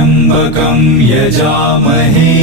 त्र्यम्बकं यजामहे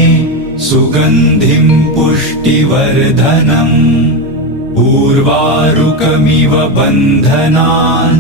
सुगन्धिं पुष्टिवर्धनम् उर्वारुकमिव बन्धनान्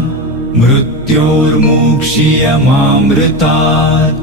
मृत्योर्मुक्षीयमामृतात्।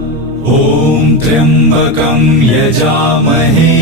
ॐ त्र्यम्बकं यजामहे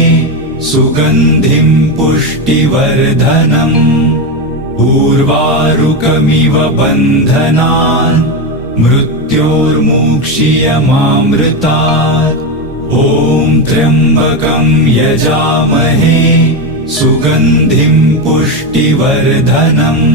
सुगन्धिं पुष्टिवर्धनम् उर्वारुकमिव बन्धनान् मृत्योर्मुक्षीयमामृतात्। ॐ त्र्यम्बकं यजामहे सुगन्धिं पुष्टिवर्धनम्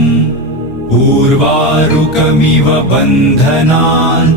उर्वारुकमिव बन्धनान्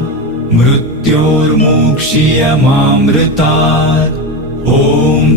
मृत्योर्मुक्षीयमामृतात्। ॐ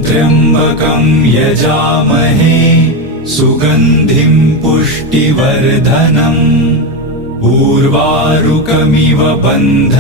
त्र्यम्बकं यजामहे सुगन्धिं पुष्टिवर्धनम् उर्वारुकमिव बन्धनान्